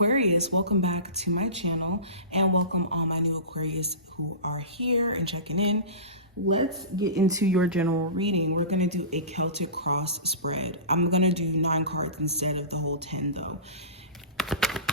Aquarius, welcome back to my channel and welcome all my new Aquarius who are here and checking in. Let's get into your general reading. We're going to do a Celtic cross spread. I'm going to do 9 cards instead of the whole 10 though.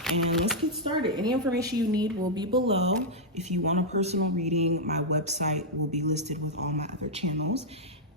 And let's get started. Any information you need will be below. If you want a personal reading, my website will be listed with all my other channels.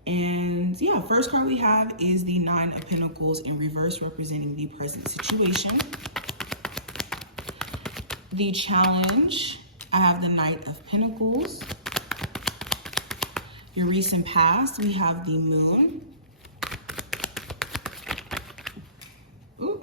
And yeah, first card we have is the 9 of Pentacles in reverse, representing the present situation. The challenge, I have the Knight of Pentacles. Your recent past, we have the Moon. Ooh.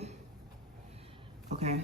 Okay.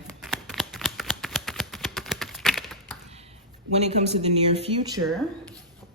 When it comes to the near future,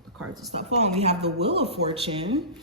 the cards will stop falling. We have the Wheel of Fortune.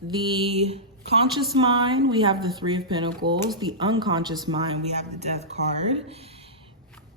The conscious mind, we have the 3 of Pentacles. The unconscious mind, we have the Death card.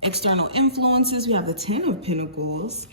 External influences, we have the 10 of Pentacles.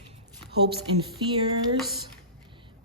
Hopes and fears,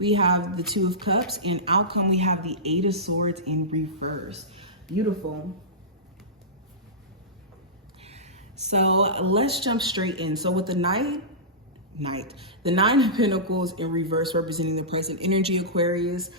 we have the 2 of Cups. And outcome, we have the 8 of Swords in reverse. Beautiful. So let's jump straight in. So with the the 9 of Pentacles in reverse, representing the present energy, Aquarius,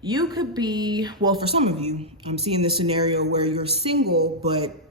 you could be, well, for some of you, I'm seeing the scenario where you're single, but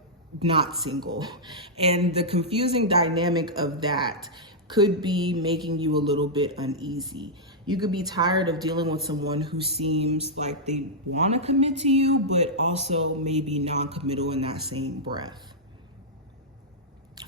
not single. And the confusing dynamic of that could be making you a little bit uneasy. You could be tired of dealing with someone who seems like they want to commit to you, but also maybe non-committal in that same breath.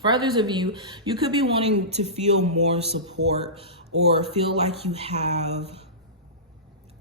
For others of you, you could be wanting to feel more support or feel like you have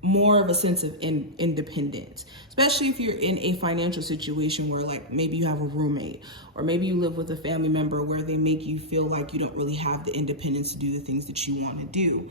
more of a sense of independence, especially if you're in a financial situation where like maybe you have a roommate or maybe you live with a family member where they make you feel like you don't really have the independence to do the things that you want to do.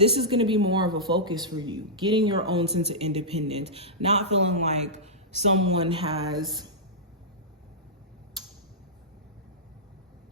This is going to be more of a focus for you, getting your own sense of independence, not feeling like someone has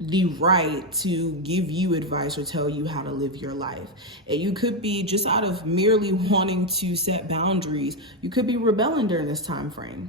the right to give you advice or tell you how to live your life. And you could be just out of merely wanting to set boundaries. You could be rebelling during this time frame.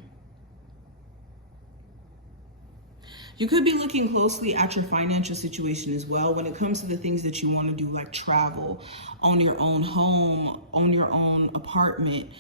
You could be looking closely at your financial situation as well when it comes to the things that you want to do, like travel, own your own home, own your own apartment.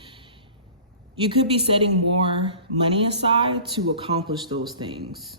You could be setting more money aside to accomplish those things.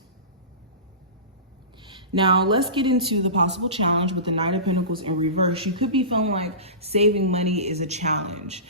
Now, let's get into the possible challenge with the 9 of Pentacles in reverse. You could be feeling like saving money is a challenge,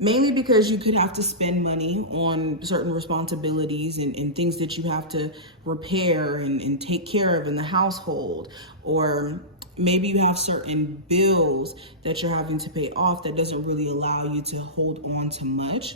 mainly because you could have to spend money on certain responsibilities and things that you have to repair and take care of in the household. Or maybe you have certain bills that you're having to pay off that doesn't really allow you to hold on to much.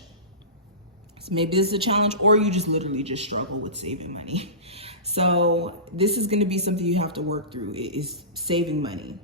So maybe this is a challenge, or you just literally just struggle with saving money. So this is going to be something you have to work through, is saving money.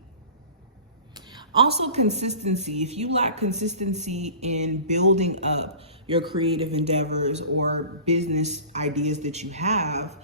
Also, consistency. If you lack consistency in building up your creative endeavors or business ideas that you have,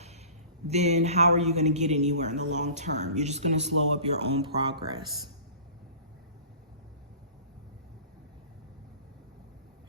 then how are you going to get anywhere in the long term? You're just going to slow up your own progress.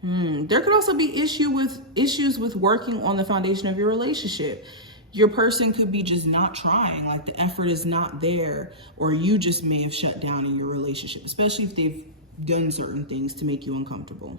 There could also be issues with working on the foundation of your relationship. Your person could be just not trying, like the effort is not there, or you just may have shut down in your relationship, especially if they've done certain things to make you uncomfortable.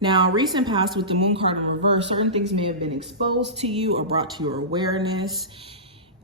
Now, recent past with the Moon card in reverse, certain things may have been exposed to you or brought to your awareness.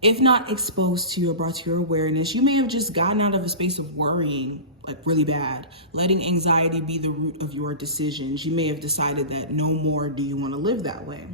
If not exposed to you or brought to your awareness, you may have just gotten out of a space of worrying, like really bad, letting anxiety be the root of your decisions. You may have decided that no more do you want to live that way.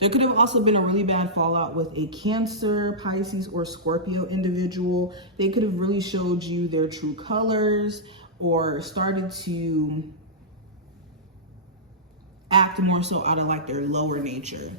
There could have also been a really bad fallout with a Cancer, Pisces, or Scorpio individual. They could have really showed you their true colors or started to act more so out of like their lower nature.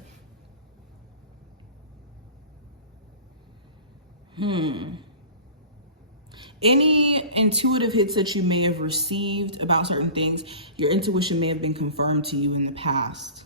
Any intuitive hits that you may have received about certain things, your intuition may have been confirmed to you in the past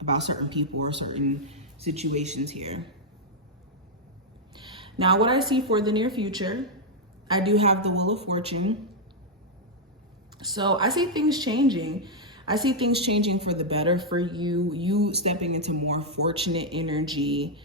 about certain people or certain situations here. Now, what I see for the near future, I do have the Wheel of Fortune. So I see things changing. I see things changing for the better for you, you stepping into more fortunate energy,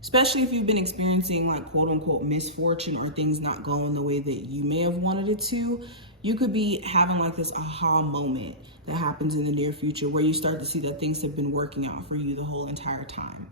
especially if you've been experiencing like quote unquote misfortune or things not going the way that you may have wanted it to. You could be having like this aha moment that happens in the near future where you start to see that things have been working out for you the whole entire time.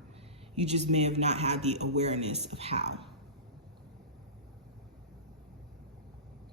You just may have not had the awareness of how.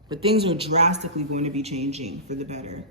But things are drastically going to be changing for the better.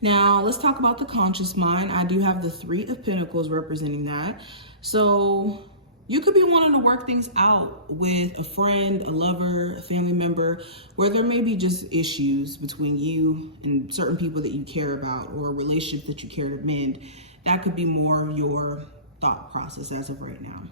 Now, let's talk about the conscious mind. I do have the 3 of Pentacles representing that. So you could be wanting to work things out with a friend, a lover, a family member, where there may be just issues between you and certain people that you care about, or a relationship that you care to mend. That could be more of your thought process as of right now.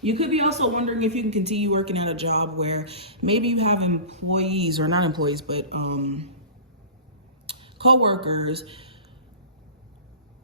You could be also wondering if you can continue working at a job where maybe you have employees, or not employees, but co-workers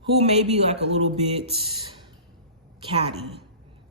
who may be like a little bit catty.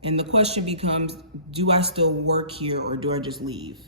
And the question becomes, do I still work here or do I just leave?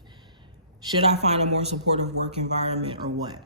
Should I find a more supportive work environment or what?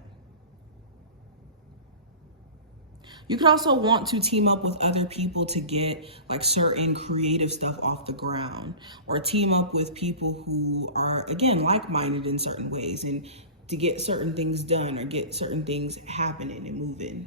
You could also want to team up with other people to get like certain creative stuff off the ground, or team up with people who are, again, like-minded in certain ways, and to get certain things done or get certain things happening and moving.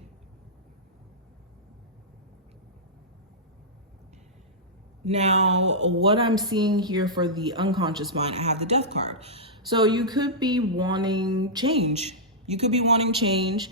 Now, what I'm seeing here for the unconscious mind, I have the Death card. So you could be wanting change. You could be wanting change,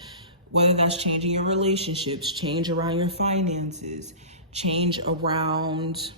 whether that's changing your relationships, change around your finances, change around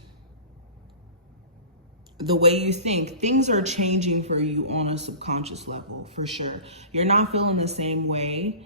the way you think. Things are changing for you on a subconscious level, for sure. You're not feeling the same way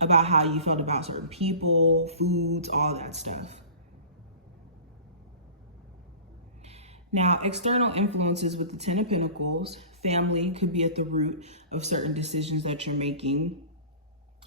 about how you felt about certain people, foods, all that stuff. Now, external influences with the 10 of Pentacles, family could be at the root of certain decisions that you're making.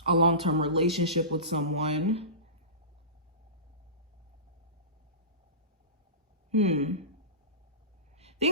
A long-term relationship with someone. Things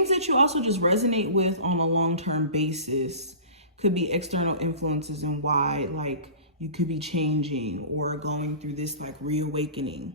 that you also just resonate with on a long-term basis could be external influences, and why like you could be changing or going through this like reawakening.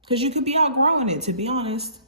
Because you could be outgrowing it, to be honest.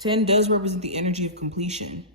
10 does represent the energy of completion.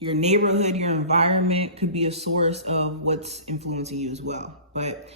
Your neighborhood, your environment could be a source of what's influencing you as well. But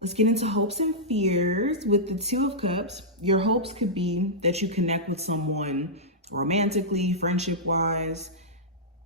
let's get into hopes and fears with the 2 of Cups. Your hopes could be that you connect with someone romantically, friendship-wise,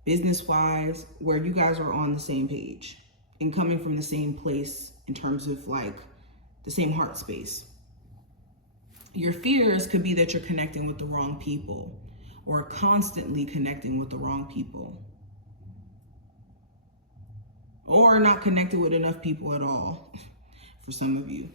business-wise, where you guys are on the same page and coming from the same place in terms of like the same heart space. Your fears could be that you're connecting with the wrong people, or constantly connecting with the wrong people, or not connected with enough people at all for some of you.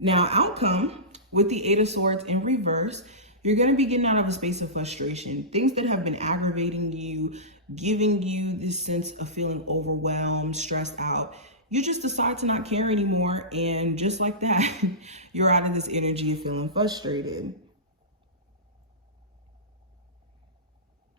Now, outcome with the 8 of Swords in reverse, you're going to be getting out of a space of frustration. Things that have been aggravating you, giving you this sense of feeling overwhelmed, stressed out. You just decide to not care anymore, and just like that, you're out of this energy of feeling frustrated.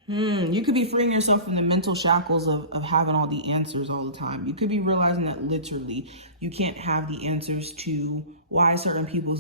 You could be freeing yourself from the mental shackles of having all the answers all the time. You could be realizing that literally you can't have the answers to why certain people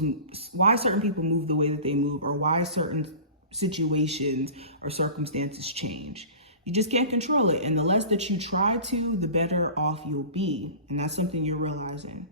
move the way that they move, or why certain situations or circumstances change. You just can't control it. And the less that you try to, the better off you'll be. And that's something you're realizing.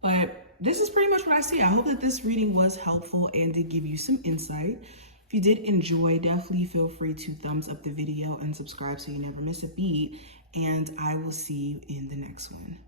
But this is pretty much what I see. I hope that this reading was helpful and did give you some insight. If you did enjoy, definitely feel free to thumbs up the video and subscribe so you never miss a beat. And I will see you in the next one.